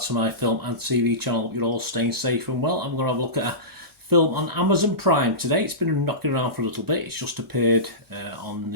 back to my film and TV channel. You're all staying safe and well. I'm going to have a look at a film on Amazon Prime today. It's been knocking around for a little bit. It's just appeared I'm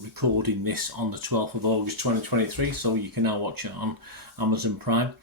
recording this on the 12th of August 2023, so you can now watch it on Amazon Prime.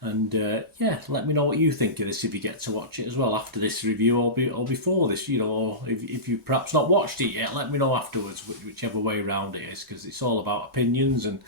And yeah, let me know what you think of this if you get to watch it as well after this review or before this, you know, or if you perhaps not watched it yet, let me know afterwards, whichever way around it is, because it's all about opinions, and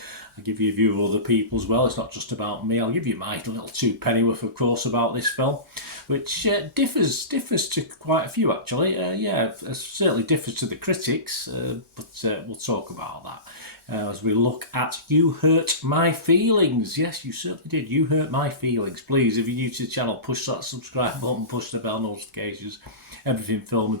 I'll give you a view of other people as well. It's not just about me. I'll give you my little two pennyworth, of course, about this film, which differs to quite a few actually. Yeah, it certainly differs to the critics, but we'll talk about that as we look at You Hurt My Feelings. Yes, you certainly did. You Hurt My Feelings. Please, if you're new to the channel, push that subscribe button, push the bell notifications. Everything film and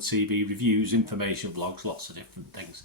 TV reviews, information vlogs, lots of different things.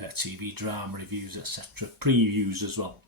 TV drama reviews, etc. Previews as well.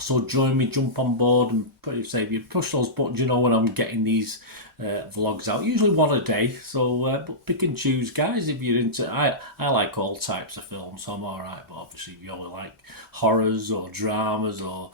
So join me, jump on board, and say if you push those buttons, you know when I'm getting these vlogs out. Usually one a day, so but pick and choose, guys. If you're into, I like all types of films, so I'm all right. But obviously, if you only like horrors or dramas or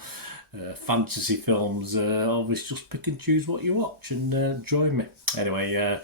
fantasy films, obviously just pick and choose what you watch and join me. Anyway,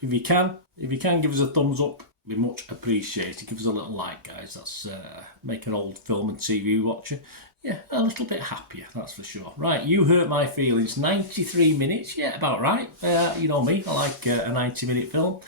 if you can give us a thumbs up, be much appreciated. Give us a little like, guys. That's make an old film and TV watcher, yeah, a little bit happier, that's for sure. Right, You Hurt My Feelings, 93 minutes, yeah, about right. You know me, I like a 90-minute film.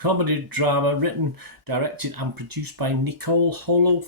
Comedy drama written, directed and produced by Nicole Fekena,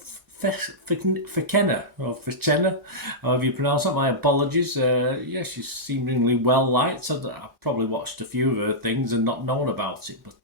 or Fekena, however you pronounce that, my apologies. Yeah, she's seemingly well liked. I've probably watched a few of her things and not known about it, but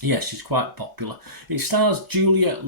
yeah, she's quite popular. It stars Julia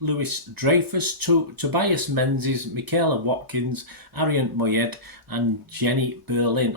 Louis-Dreyfus, Tobias Menzies, Michaela Watkins, Arian Moyed, and Jeannie Berlin.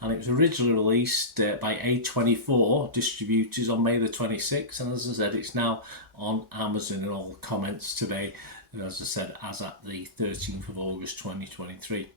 And it was originally released by A24 distributors on May the 26th, and as I said, it's now on Amazon in all the comments today, as I said, as at the 13th of August 2023.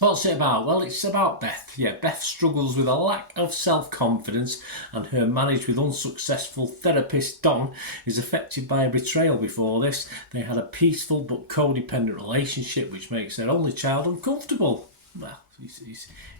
What's it about? Well, it's about Beth. Yeah, Beth struggles with a lack of self-confidence, and her marriage with unsuccessful therapist Don is affected by a betrayal. Before this, they had a peaceful but codependent relationship, which makes their only child uncomfortable. Well,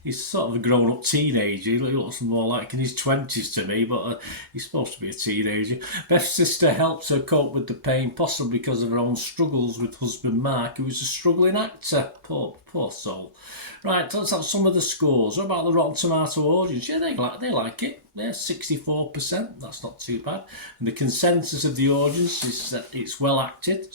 he's sort of a grown-up teenager. He looks more like in his 20s to me, but he's supposed to be a teenager. Beth's sister helps her cope with the pain, possibly because of her own struggles with husband Mark, who is a struggling actor. Poor soul. Right, let's have some of the scores. What about the Rotten Tomato audience? Yeah, they like it. Yeah, 64%. That's not too bad. And the consensus of the audience is that it's well acted,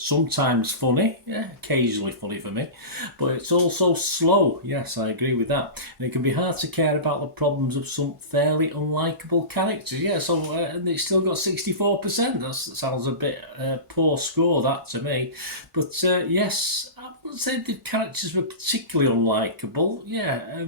sometimes funny. Yeah, occasionally funny for me. But it's also slow. Yes, I agree with that. And it can be hard to care about the problems of some fairly unlikable characters. Yeah, so and it's still got 64%. That sounds a bit poor score, that, to me. But yes, I wouldn't say the characters were particularly unlikable. Yeah,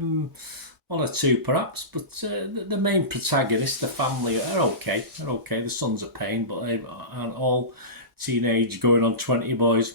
one or two perhaps, but the main protagonists, the family, are okay. They're okay. The son's a pain, but they aren't all teenage going on 20 boys.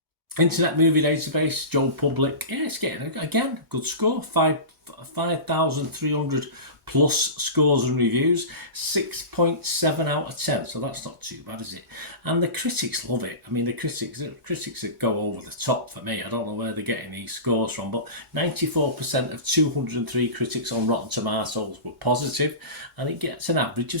Internet Movie Database, Joe Public, yeah, it's getting, again, good score, 5,300 plus scores and reviews, 6.7 out of 10, so that's not too bad, is it? And the critics love it. I mean, the critics that go over the top for me. I don't know where they're getting these scores from, but 94% of 203 critics on Rotten Tomatoes were positive, and it gets an average of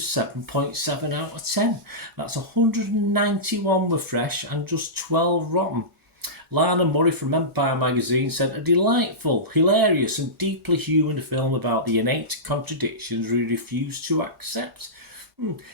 7.7 out of 10. That's 191 were fresh and just 12 rotten. Lana Murray from Empire magazine said, a delightful, hilarious and deeply human film about the innate contradictions we refuse to accept.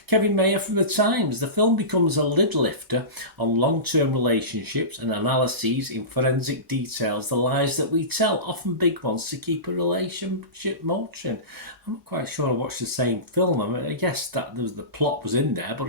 Kevin Mayer from The Times, the film becomes a lid lifter on long-term relationships and analyses in forensic details the lies that we tell, often big ones, to keep a relationship motoring. I'm not quite sure I watched the same film. I mean, I guess that the plot was in there, but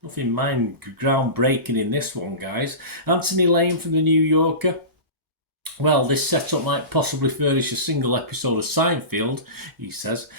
nothing mind groundbreaking in this one, guys. Anthony Lane from The New Yorker. Well, this setup might possibly furnish a single episode of Seinfeld, he says.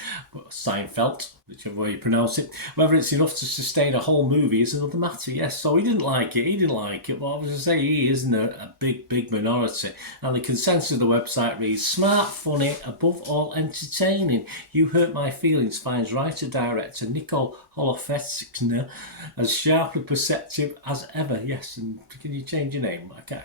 Seinfeld, whichever way you pronounce it. Whether it's enough to sustain a whole movie is another matter. Yes, so he didn't like it. But I was going to say, he isn't a big minority. And the consensus of the website reads, smart, funny, above all entertaining. You Hurt My Feelings finds writer-director Nicole Holofetskner as sharply perceptive as ever. Yes, and can you change your name? I can't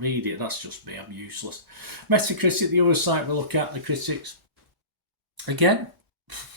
read it. That's just me. I'm useless. Metacritic, the other site we look at, the critics. Again,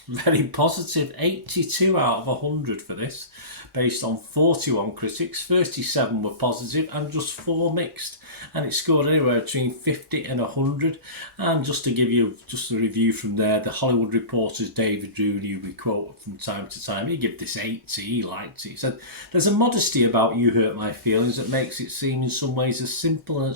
very positive. 82 out of 100 for this, based on 41 critics. 37 were positive and just 4 mixed. And it scored anywhere between 50 and 100. And just to give you just a review from there, the Hollywood Reporter's David Rooney, who we quote from time to time, he gave this 80. He liked it. He said, there's a modesty about You Hurt My Feelings that makes it seem in some ways as simple and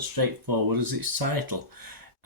straightforward as its title.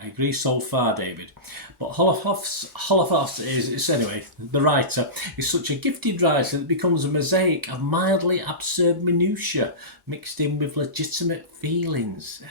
I agree so far, David. But Holofast is anyway, the writer, is such a gifted writer that becomes a mosaic of mildly absurd minutiae mixed in with legitimate feelings.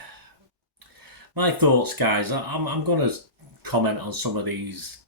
My thoughts, guys, I'm going to comment on some of these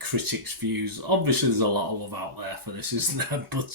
critics' views. Obviously, there's a lot of love out there for this, isn't there? But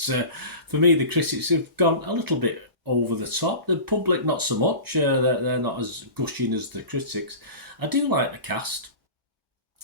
for me, the critics have gone a little bit over the top. The public, not so much. They're not as gushing as the critics. I do like the cast.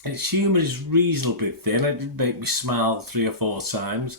Its humour is reasonably thin. It did make me smile 3 or 4 times.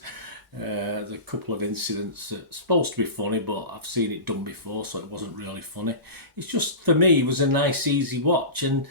There's a couple of incidents that's supposed to be funny, but I've seen it done before, so it wasn't really funny. It's just, for me, it was a nice, easy watch. And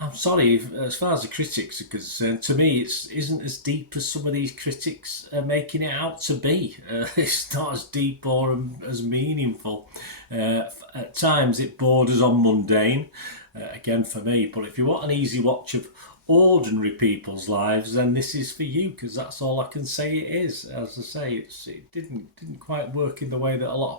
I'm sorry, as far as the critics are concerned, to me, it isn't as deep as some of these critics are making it out to be. It's not as deep or as meaningful. At times, it borders on mundane. Again, for me, but if you want an easy watch of ordinary people's lives, then this is for you, because that's all I can say it is. As I say, it didn't quite work in the way that a lot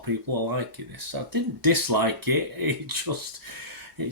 of people are liking this. I didn't dislike it. It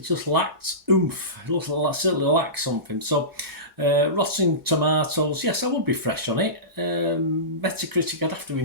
just lacked oomph. It certainly lacked something. So, Rotten Tomatoes, yes, I would be fresh on it. Metacritic, I'd have to be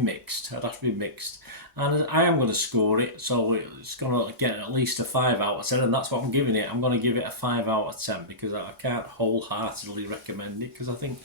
mixed. And I am going to score it, so it's going to get at least a 5 out of 10, and that's what I'm giving it. I'm going to give it a 5 out of 10 because I can't wholeheartedly recommend it, because I think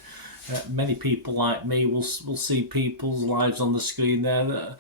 many people like me will see people's lives on the screen there that are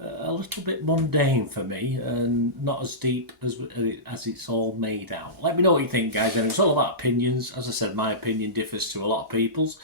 a little bit mundane for me and not as deep as it's all made out. Let me know what you think, guys. And it's all about opinions. As I said, my opinion differs to a lot of people's.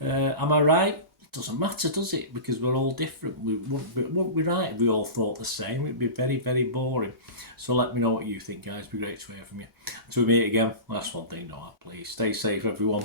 Am I right? Doesn't matter, does it? Because we're all different. We wouldn't be right if we all thought the same. It'd be very, very boring. So let me know what you think, guys. It'd be great to hear from you. Until we meet again, last one thing, please stay safe, everyone.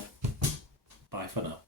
Bye for now.